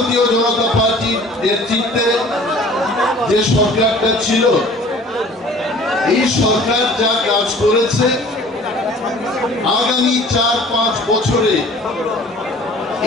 ভারতীয় জনতা পার্টির নেতৃত্বে যে সরকারটা ছিল, এই সরকার যা কাজ করেছে আগামী 4-5 বছরে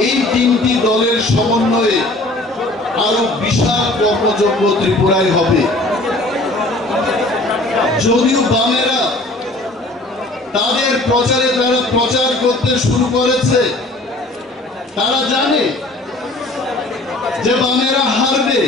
এই তিনটি দলের সমন্বয়ে আরো বিশাল কর্মযজ্ঞ ত্রিপুরায় হবে। যদিও বামেরা তাদের প্রচারে তারা প্রচার করতে শুরু করেছে, তারা জানে যে বামেরা হারবে,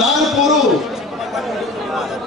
তারপরও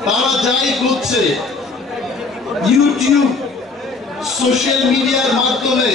তারা যাই করছে ইউটিউব সোশ্যাল মিডিয়ার মাধ্যমে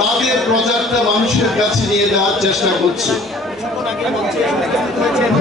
তাদের প্রচারটা মানুষের কাছে নিয়ে যাওয়ার চেষ্টা করছে।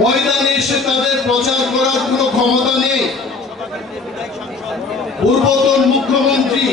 ময়দানে এসে তাদের প্রচার করার কোনো ক্ষমতা নেই। পূর্বতন মুখ্যমন্ত্রী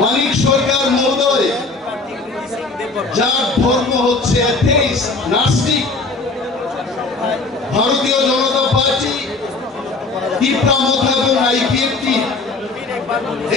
মানিক সরকার মহোদয়, যার ধর্ম হচ্ছে অ্যাথেইস্ট, নাস্তিক, ভারতীয় জনতা পার্টি, ত্রিপুরা মোথা এবং আইপিএফটি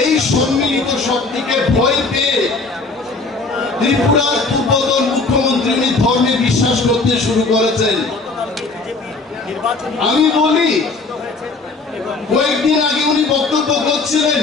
এই সম্মিলিত শক্তিকে ভয় পেয়ে ত্রিপুরার পূর্বতন মুখ্যমন্ত্রী উনি ধর্মে বিশ্বাস করতে শুরু করেছেন। আমি বলি, কয়েকদিন আগে উনি বক্তব্য করছিলেন,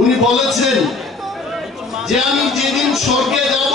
উনি বলেছেন যে আমি যেদিন স্বর্গে যাব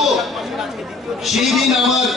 সেই দিন আমার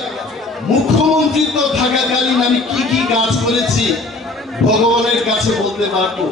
মুখ্যমন্ত্রিত্ব থাকাকালীন আমি কি কি কাজ করেছি ভগবানের কাছে বলতে পারবো।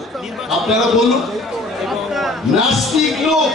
আপনারা বলুন, নাস্তিক লোক,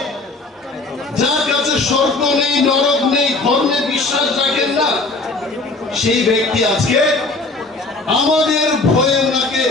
যার কাছে স্বর্গ নেই, নরক নেই, ধর্মে বিশ্বাস রাখেন না, সেই ব্যক্তি আজকে আমাদের ভয়ে ওনাকে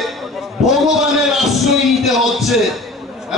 ভগবানের আশ্রয় নিতে হচ্ছে,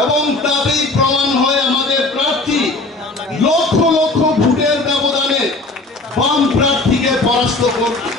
এবং তাতেই প্রমাণ হয় আমাদের প্রার্থী লক্ষ লক্ষ ভোটের ব্যবধানে বাম প্রার্থীকে পরাস্ত করবে।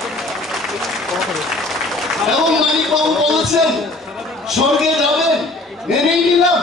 এবং মানিকবাবু বলেছেন স্বর্গে যাবেন, মেনেই নিলাম।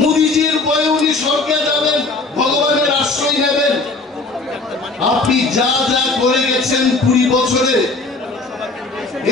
মোদিজির ভয়ে উনি স্বর্গে যাবেন, ভগবানের আশ্রয় নেবেন। আপনি যা যা করে গেছেন 20 বছরে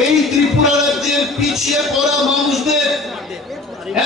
এই ত্রিপুরা রাজ্যের পিছিয়ে পড়া মানুষদের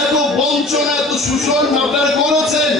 এত বঞ্চনা, এত শোষণ আপনারা করেছেন,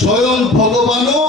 স্বয়ং ভগবানও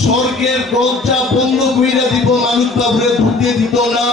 স্বর্গের দরজা বন্ধ করে দিব, মানিক বাবুরে ঢুকতে দিত না।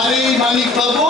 আর এই মানিক বাবু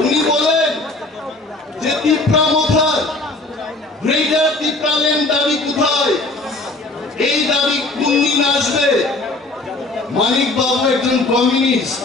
উনি বলেন যে ত্রিপুরা মোথার গ্রেটার ত্রিপুরা ল্যান্ড দাবি কোথায়, এই দাবি কোন দিন আসবে। মানিক বাবু একজন কমিউনিস্ট,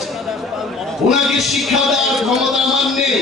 ওনাকে শিক্ষা দেওয়ার ক্ষমতা আমার নেই।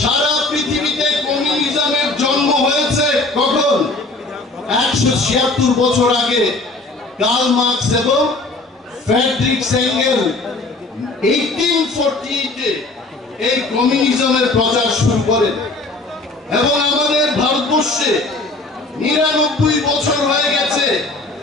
সারা পৃথিবীতে কমিউনিজমের জন্ম হয়েছে কখন? 176 বছর আগে কার্ল মার্কস এবং ফ্রেডরিক এঙ্গেল 1848-এ এই কমিউনিজমের প্রচার শুরু করেন। এবং আমাদের ভারতবর্ষে 99 বছর হয়ে গেছে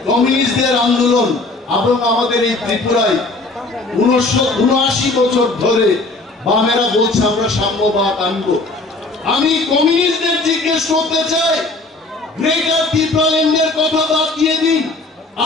কমিউনিস্টদের আন্দোলন, এবং আমাদের এই ত্রিপুরায় 79 বছর ধরে বামেরা বলছে আমরা সাম্যবাদ আনবো। আমি কমিউনিস্টদের জিজ্ঞেস করতে চাই, গ্রেটার ত্রিপুরা ল্যান্ডের কথা বাদ দিয়ে দিন,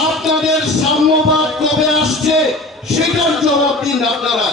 আপনাদের সাম্যবাদ কবে আসছে সেটার জবাব দিন। আপনারা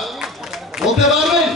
বলতে পারবেন?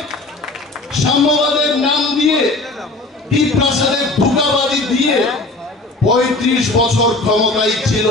সাম্যবাদের নাম দিয়ে ত্রিপ্রাসাদের ধোঁকাবাজি দিয়ে 35 বছর ক্ষমতায় ছিল,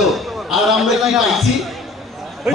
আর আমরা কি পাইছি?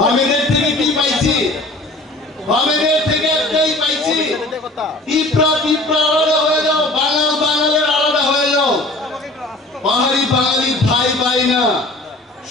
বামেদের থেকে কি পাইছি? বামেদের থেকে একটাই পাইছি, ত্রিপুরা আলাদা হয়ে যাও, বাঙালের আলাদা হয়ে যাও। পাহাড়ি বাঙালি ভাই ভাই না,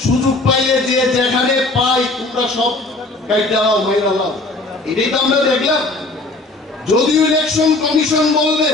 সুযোগ পাইলে যে যেখানে পাই তোমরা সব কাইটা দাও, মাইরা দাও। এটাই তো আমরা দেখলাম। যদিও ইলেকশন কমিশন বলবে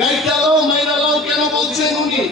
কাইটা দাও, মাইরা দাও, কেন বলছেন উনি?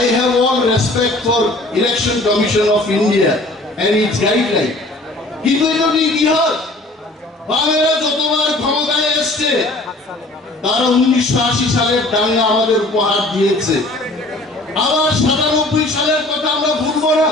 I have all respect for Election Commission of India and its guideline. কিন্তু এটা ইতিহাস, বামেরা যতবার ক্ষমতায় এসছে তারা 1980 সালের দাঙ্গা আমাদের উপহার দিয়েছে। আবার 97 সালের কথা আমরা ভুলবো না।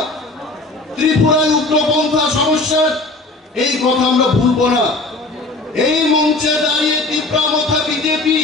ত্রিপুরায় উগ্রপন্থা সমস্যা, এই কথা আমরা ভুলবো না। এই মঞ্চে দাঁড়িয়ে ত্রিপুরা মোথা বিজেপি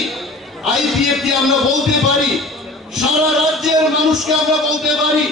আইপিএফটি আমরা বলতে পারি, সারা রাজ্যের মানুষকে আমরা বলতে পারি,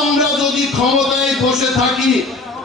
আমরা যদি ক্ষমতায় বসে থাকি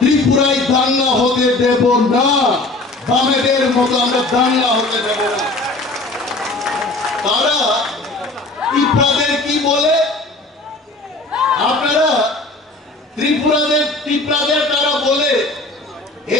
ত্রিপুরায় দাঙ্গা হতে দেব না, বামেদের মতো আমরা দাঙ্গা হতে দেব না। তারা ত্রিপুরাদের কি বলে? ত্রিপুরাদের তারা বলে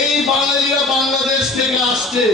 এই বাঙালিরা বাংলাদেশ থেকে আসছে,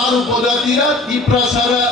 আর উপজাতিরা ত্রিপুরা ছাড়া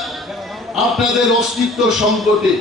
আপনাদের অস্তিত্ব সংকটে।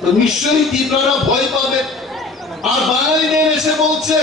তো নিশ্চয়ই ত্রিপুরারা ভয় পাবে। আর বাঙালিদের এসে বলছে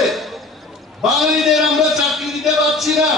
বাঙালিদের আমরা চাকরি দিতে পারছি না,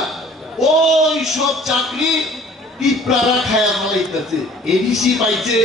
ওই সব চাকরি ত্রিপুরারা খায়া ফেলাইতেছে। এডিসি পাইছে,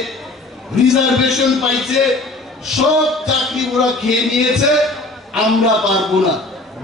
রিজার্ভেশন পাইছে, সব চাকরি ওরা খেয়ে নিয়েছে, আমরা পারবো না।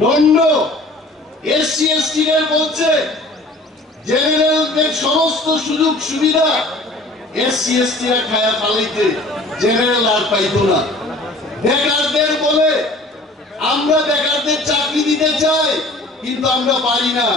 দণ্ড এসসি এসটি বলছে জেনারেলদের সমস্ত সুযোগ সুবিধা এসসি এসটিরা খায়া ফেলাইতে, জেনারেল আর পাইতো না। বেকারদের বলে আমরা বেকারদের চাকরি দিতে চাই, কিন্তু আমরা পারি না,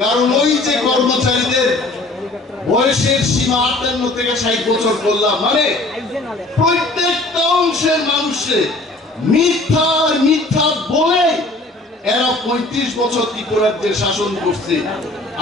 কারণ ওই যে কর্মচারীদের বয়সের সীমা 58 থেকে 60 বছর করলাম, মানে প্রত্যেকটা অংশের মানুষে মিথ্যা বলে এরা 35 বছর ত্রিপুরাজ্যের শাসন করছে।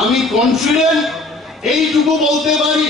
আমি কনফিডেন্ট এইটুকু বলতে পারি,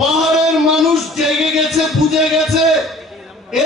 পাহাড়ের মানুষ জেগে গেছে, বুঝে গেছে,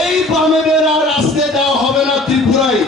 এই বামেদের আর আসতে দেওয়া হবে না ত্রিপুরায়।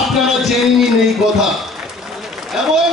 আপনারা জেনে নিন এই কথা। এবং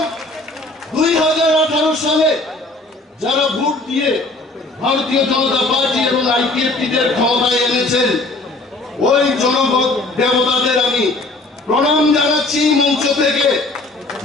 2018 সালে যারা ভোট দিয়ে ভারতীয় জনতা পার্টি এবং আইপিএফটিদের ক্ষমতায় এনেছেন, ওই জনগণ দেবতাদের আমি প্রণাম জানাচ্ছি মঞ্চ থেকে।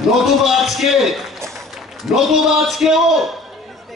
নতুবা আজকেও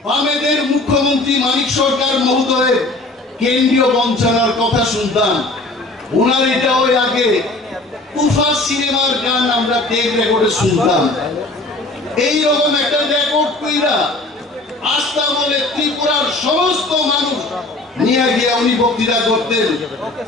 বামেদের মুখ্যমন্ত্রী মানিক সরকার মহোদয়ের কেন্দ্রীয় বঞ্চনার কথা শুনতাম। ওনার এটা ওই আগে তুফা সিনেমার গান আমরা টেপ রেকর্ডে শুনতাম। এইরকম একটা রেকর্ড কইরা আস্থা বলে ত্রিপুরার সমস্ত মানুষ নিয়ে গিয়ে উনি বক্তৃতা করতেন,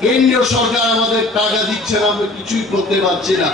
কেন্দ্রীয় সরকার আমাদের টাকা দিচ্ছে না, আমরা কিছুই করতে পারছি না।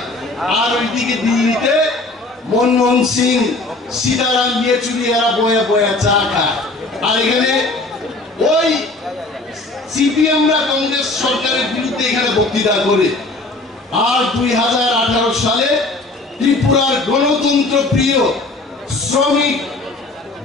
আর ওইদিকে দিল্লিতে মনমোহন সিং, সীতারাম ইয়েচুরি এরা বয়া বয়া চা খায়, আর এখানে ওই সিপিএমরা কংগ্রেস সরকারের বিরুদ্ধে এখানে বক্তৃতা করে। আর 2018 সালে ত্রিপুরার গণতন্ত্র প্রিয় শ্রমিক,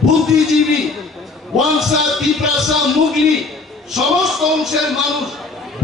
বুদ্ধিজীবী, ওয়াংসা, তিপ্রাসা, মুগলি সমস্ত অংশের মানুষ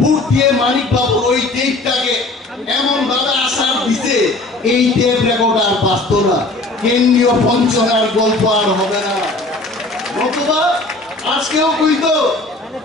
ভোট দিয়ে মানিক বাবুর ওই টেপটাকে এমন ভাবে আশার দিতে, এই টেপ রেকর্ড আর বাঁচত না, কেন্দ্রীয় বঞ্চনার গল্প আর হবে না। নতুবা আজকেও কইতো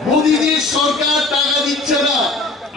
মোদীজির সরকার টাকা দিচ্ছে না,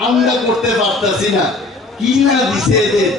আমরা করতে পারতাছি না। কি না দিছে এদের,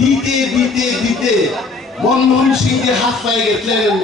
দিতে দিতে দিতে মনমোহন সিংকে হাত পায়ে গেছিলেন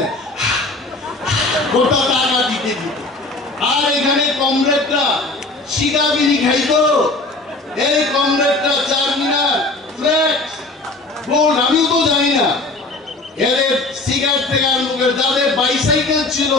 গোটা টাকা দিতে দিতে। আর এখানে কমরেডরা শিকাবিনি খাইতো, এই কমরেডরা চারমিনার, ফ্ল্যাক্স, গোল্ড, আমিও তো জানি না, এদের সিগারেট থেকে আরম্ভ করে যাদের বাইসাইকেল ছিল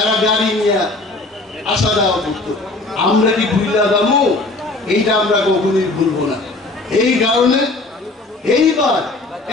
এরা গাড়ি নিয়ে আসা যাওয়া করতো। আমরা কি ভুইলা দামু? এইটা আমরা কখনোই ভুলবো না। এই কারণে এইবার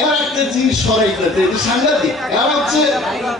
এর একটা জিনিস সরাইতে সাংঘাতিক, এর হচ্ছে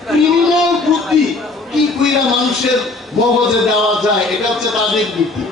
ক্রিমিনাল বুদ্ধি কি কইরা মানুষের মগজে দেওয়া যায়, এটা হচ্ছে তাদের বুদ্ধি।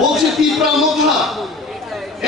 বলছে ত্রিপুরা মোথা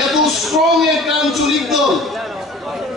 এত স্ট্রং একটা আঞ্চলিক দল,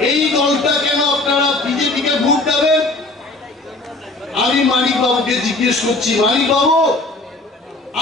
এই দলটা কেন আপনারা বিজেপিকে ভোট দেবেন? আমি মানিক বাবুকে জিজ্ঞেস করছি, মানিক বাবু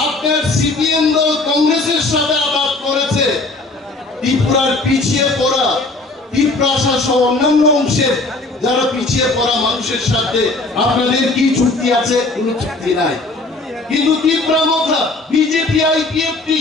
আপনার সিপিএম দল কংগ্রেসের সাথে আঘাত করেছে, ত্রিপুরার পিছিয়ে পড়া ত্রিপ্রাসা সহ অন্যান্য অংশের যারা পিছিয়ে পড়া মানুষের সাথে আপনাদের কি চুক্তি আছে? কোনো চুক্তি নাই। কিন্তু ত্রিপুরা মোথা, বিজেপি, আইপিএফটি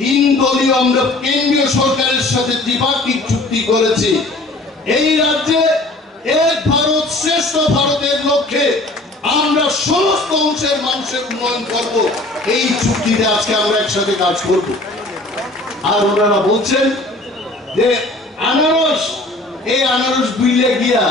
তিন দলীয় আমরা কেন্দ্রীয় সরকারের সাথে দ্বিপাক্ষিক চুক্তি করেছি। এই রাজ্যে এক ভারত শ্রেষ্ঠ ভারতের লক্ষ্যে আমরা সমস্ত অংশের মানুষের উন্নয়ন করব, এই চুক্তিতে আজকে আমরা একসাথে কাজ করব। আর ওনারা বলছেন যে আনারস, এই আনারস বুইলে গিয়া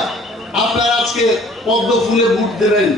আপনারা আজকে পদ্ম ফুলে ভোট দেবেন।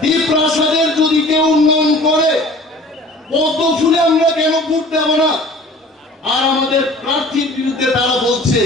ত্রিপ্রাসাদের যদি কেউ উন্নয়ন করে, পদ্ম ফুলে আমরা কেন ভোট দেব না? আর আমাদের প্রার্থীর বিরুদ্ধে তারা বলছে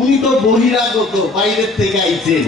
উনি তো বহিরাগত, বাইরের থেকে আইছেন।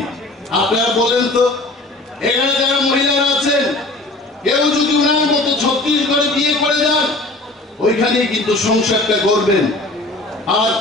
আপনারা বলেন তো, এখানে যারা মহিলারা আছেন, কেউ যদি ওনার মতো ছত্তিশগড়ে বিয়ে করে যান, ওইখানেই কিন্তু সংসারটা করবেন। আর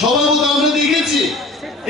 স্বভাবত আমরা দেখেছি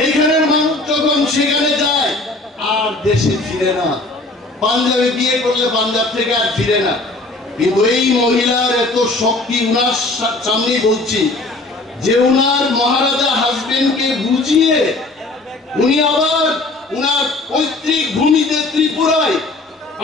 এইখানের মানুষ যখন সেখানে যায় আর দেশে ফিরে না। পাঞ্জাবে বিয়ে করলে পাঞ্জাব থেকে আর ফিরে না। কিন্তু এই মহিলার এত শক্তি, উনার সামনেই বলছি, যে উনার মহারাজা হাজবেন্ডকে বুঝিয়ে উনি আবার উনার পৈতৃক ভূমিতে ত্রিপুরায়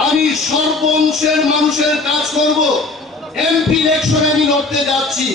আমি সর্বংশের মানুষের কাজ করব, এমপি ইলেকশনে আমি লড়তে যাচ্ছি,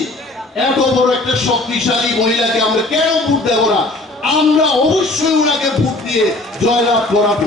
এত বড় একটা শক্তিশালী মহিলাকে আমরা কেন ভোট দেব না? আমরা অবশ্যই ওনাকে ভোট দিয়ে জয়লাভ করাবো।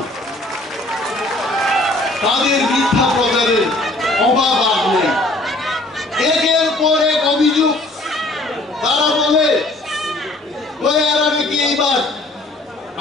তাদের মিথ্যা প্রচারের অভাব আর নেই। একের পর এক অভিযোগ তারা বলে এরা নাকি এইবার,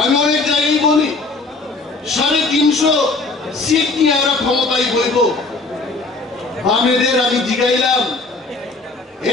আমি অনেক জায়গায় বলি 350 সিট নিয়ে এরা ক্ষমতায় বইব। বামেদের আমি জিগাইলাম,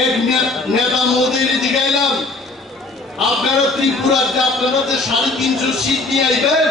এক নেতা মোদীর জিগাইলাম, আপনারা ত্রিপুরাতে আপনারা যে 350 সিট নিয়ে আইবেন,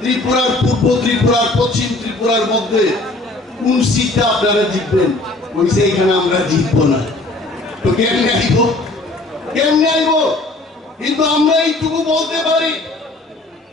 ত্রিপুরার পূর্ব ত্রিপুরার পশ্চিম ত্রিপুরার মধ্যে কোন সিটটা আপনারা জিতবেন? বলছে এখানে আমরা জিতবো না। তো কেমনে আইব? কেমনে আইব? কিন্তু আমরা এইটুকু বলতে পারি,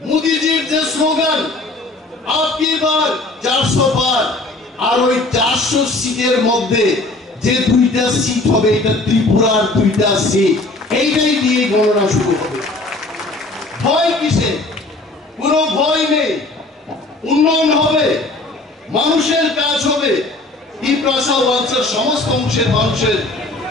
মোদিজির যে স্লোগান আপকি বার 400 বার, আর ওই 400 সিটের মধ্যে যে 2টা সিট হবে এটা ত্রিপুরার 2টা সিট, এইটাই দিয়ে গণনা শুরু হবে। ভয় কিসে? কোনো ভয় নেই। উন্নয়ন হবে, মানুষের কাজ হবে, ত্রিপুরা অঞ্চলের সমস্ত অংশের মানুষের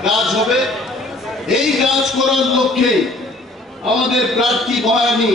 কাজ হবে। এই কাজ করার লক্ষ্যে আমাদের প্রার্থী ভয়ানী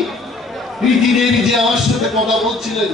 প্রীতি দেবী যে আমার সাথে কথা বলছিলেন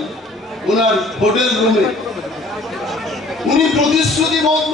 ওনার হোটেল রুমে, উনি প্রতিশ্রুতিবদ্ধ,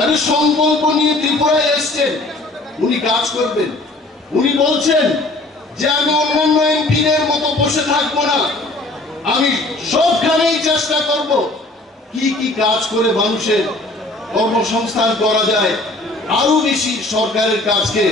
আরে সংকল্প নিয়ে ত্রিপুরায় এসছেন, উনি কাজ করবেন। উনি বলছেন যে আমি অন্যান্য এমপিদের মতো বসে থাকবো না, আমি সবখানেই চেষ্টা করব কি কি কাজ করে মানুষের কর্মসংস্থান করা যায়, আরো বেশি সরকারের কাজকে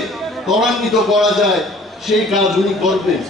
ত্বরান্বিত করা যায়, সেই কাজ উনি করবেন।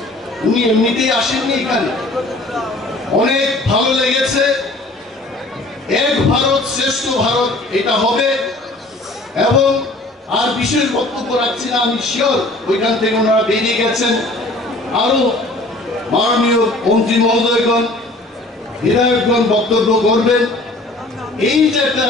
উনি এমনিতেই আসেননি এখানে, অনেক ভালো লেগেছে। এক ভারত শ্রেষ্ঠ ভারত এটা হবে। এবং আর বিশেষ বক্তব্য রাখছি না, আমি শিওর ওইখান থেকে ওনারা বেরিয়ে গেছেন, আরো মাননীয় মন্ত্রী মহোদয়গণ বিধায়কগণ বক্তব্য করবেন। এই যে একটা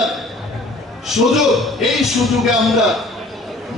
সুযোগ, এই সুযোগে আমরা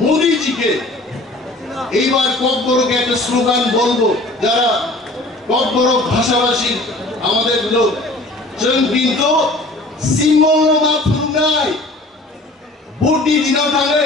মোদিজিকে এইবার ককবরকে একটা স্লোগান বলবো, যারা ককবরক ভাষাভাষী আমাদের লোক কিন্তু সিম্বল মাত্র নাই বুটি দিন থাকে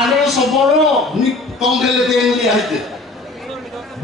আরো সবর কংখেলে তেলি আইতে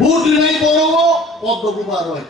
বুট নাই বড় পদ্মকুমার হয়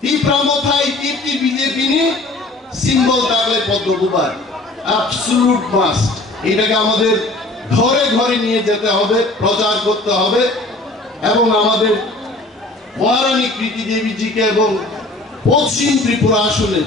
তীব্রামথায় তীব্রি বিজেপি নি সিম্বল থাকলে পদ্মকুমার অ্যাবসলিউট মাস্ট। এটাকে আমাদের ঘরে ঘরে নিয়ে যেতে হবে, প্রচার করতে হবে এবং আমাদের মহারানী প্রীতি দেবীজিকে এবং পশ্চিম ত্রিপুরা আসনে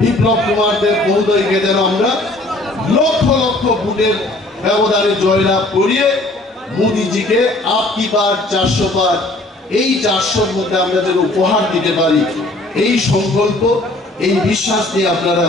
বিপ্লব কুমার দেব মহোদয়কে যেন আমরা লক্ষ লক্ষ ভোটের ব্যবধানে জয়লাভ করিয়ে মোদিজিকে আপকি বার 400 বার, এই 400-র মধ্যে আমরা যেন উপহার দিতে পারি, এই সংকল্প এই বিশ্বাস নিয়ে আপনারা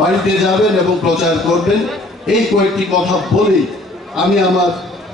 বাড়িতে যাবেন এবং প্রচার করবেন। এই কয়েকটি কথা বলে আমি আমার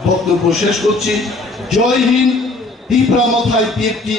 বক্তব্য শেষ করছি। জয় হিন্দ। তীব্রামথায় পিএফটি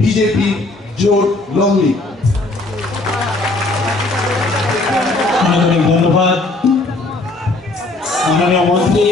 বিজেপি জোট লংলি। ধন্যবাদ মাননীয় মন্ত্রী।